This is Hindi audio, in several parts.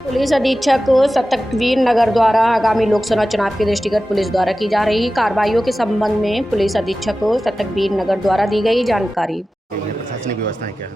पुलिस अधीक्षक सतकवीर नगर द्वारा आगामी लोकसभा चुनाव के दृष्टिगत पुलिस द्वारा की जा रही कार्रवाइयों के संबंध में पुलिस अधीक्षक सतकवीर नगर द्वारा दी गई जानकारी। प्रशासनिक व्यवस्थाएं क्या है?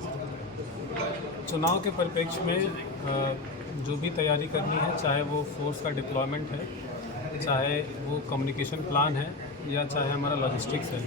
चुनाव के परिप्रेक्ष्य में जो भी तैयारी करनी है, चाहे वो फोर्स का डिप्लॉयमेंट है, चाहे वो कम्युनिकेशन प्लान है, या चाहे हमारा लॉजिस्टिक्स है,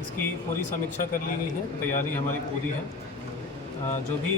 इसकी पूरी समीक्षा कर ली गई है। तैयारी हमारी पूरी है। जो भी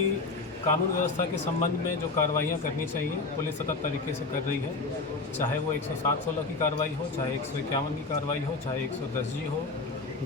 कानून व्यवस्था के संबंध में जो कार्रवाइयाँ करनी चाहिए, पुलिस सतत तरीके से कर रही है। चाहे वो 107-16 की कार्रवाई हो, चाहे 151 की कार्रवाई हो, चाहे 110G हो,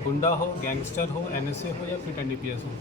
गुंडा हो, गैंगस्टर हो, NSA हो या फिर NDPS हो,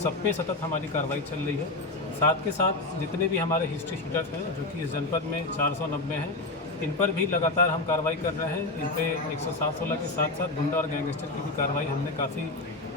सब पे सतत हमारी कार्रवाई चल रही है। साथ के साथ जितने भी हमारे हिस्ट्री शीटर्स हैं, जो कि इस जनपद में 490 हैं, इन पर भी लगातार हम कार्रवाई कर रहे हैं। इन पे 107-16 के साथ साथ गुंडा और गैंगस्टर की भी कार्रवाई हमने काफ़ी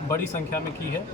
बड़ी संख्या में की है,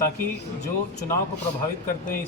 ताकि जो चुनाव को प्रभावित करते हैं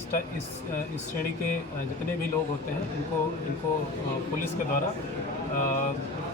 इस श्रेणी के जितने भी लोग होते हैं, इनको पुलिस के द्वारा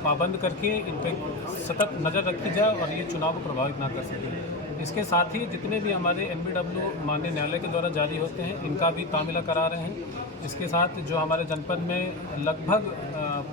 पाबंद करके इन पर सतत नज़र रखी जाए और ये चुनाव को प्रभावित ना कर सके। इसके साथ ही जितने भी हमारे NBW माननीय न्यायालय के द्वारा जारी होते हैं, इनका भी तामीला करा रहे हैं। इसके साथ जो हमारे जनपद में लगभग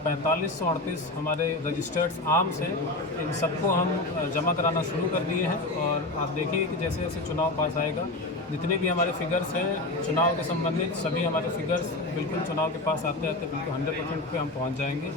4538 हमारे रजिस्टर्ड आर्म्स हैं, इन सबको हम जमा कराना शुरू कर दिए हैं। और आप देखिए कि जैसे जैसे चुनाव पास आएगा, जितने भी हमारे फिगर्स हैं चुनाव के संबंधित, सभी हमारे फिगर्स बिल्कुल चुनाव के पास आते आते बिल्कुल 100% पे हम पहुंच जाएंगे।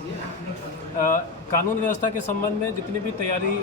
कानून व्यवस्था के संबंध में जितनी भी तैयारी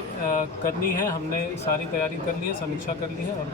करनी है, हमने सारी तैयारी कर ली है, समीक्षा कर ली है। और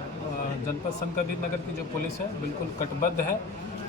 जनपद सतकवीर नगर की जो पुलिस है बिल्कुल कटिबद्ध है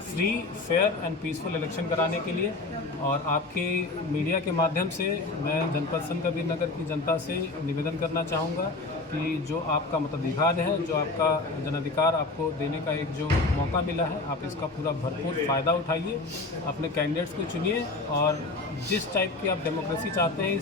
free, fair and peaceful election कराने के लिए। और आपके मीडिया के माध्यम से मैं जनपद सतकवीर नगर की जनता से निवेदन करना चाहूँगा कि जो आपका मताधिकार है, जो आपका जनाधिकार आपको देने का एक जो मौका मिला है, आप इसका पूरा भरपूर फ़ायदा उठाइए, अपने कैंडिडेट्स को चुनिए और जिस टाइप की आप डेमोक्रेसी चाहते हैं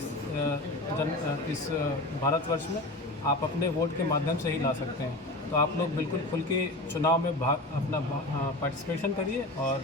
इस भारतवर्ष में, आप अपने वोट के माध्यम से ही ला सकते हैं। तो आप लोग बिल्कुल खुल के चुनाव में अपना पार्टिसिपेशन करिए और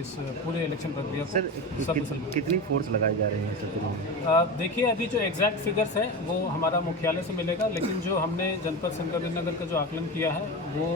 इस पूरे इलेक्शन प्रक्रिया को सर कितनी फोर्स लगाई जा रही है सर? देखिए, अभी जो एग्जैक्ट फिगर्स है वो हमारा मुख्यालय से मिलेगा, लेकिन जो हमने जनपद सतकवीर नगर का जो आकलन किया है, वो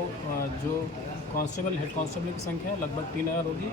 जो कांस्टेबल, हेड कांस्टेबल की संख्या है लगभग 3000 होगी।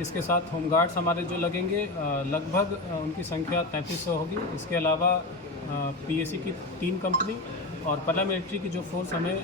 इसके साथ होमगार्ड्स हमारे जो लगेंगे, लगभग उनकी संख्या 3300 होगी। इसके अलावा PAC की 3 कंपनी और पैरामिलिट्री की जो फोर्स हमें,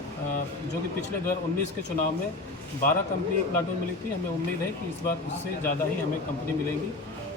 जो कि पिछले 2019 के चुनाव में 12 कंपनी प्लाटून मिली थी, हमें उम्मीद है कि इस बार उससे ज़्यादा ही हमें कंपनी मिलेंगी।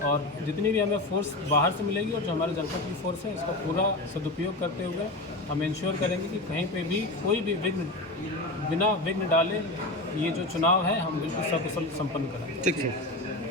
और जितनी भी हमें फोर्स बाहर से मिलेगी और जो हमारे जनपद की फोर्स है, इसका पूरा सदुपयोग करते हुए हम इंश्योर करेंगे कि कहीं पे भी कोई भी बिना विघ्न डाले ये जो चुनाव है हम बिल्कुल सकुशल संपन्न कराएं। ठीक है।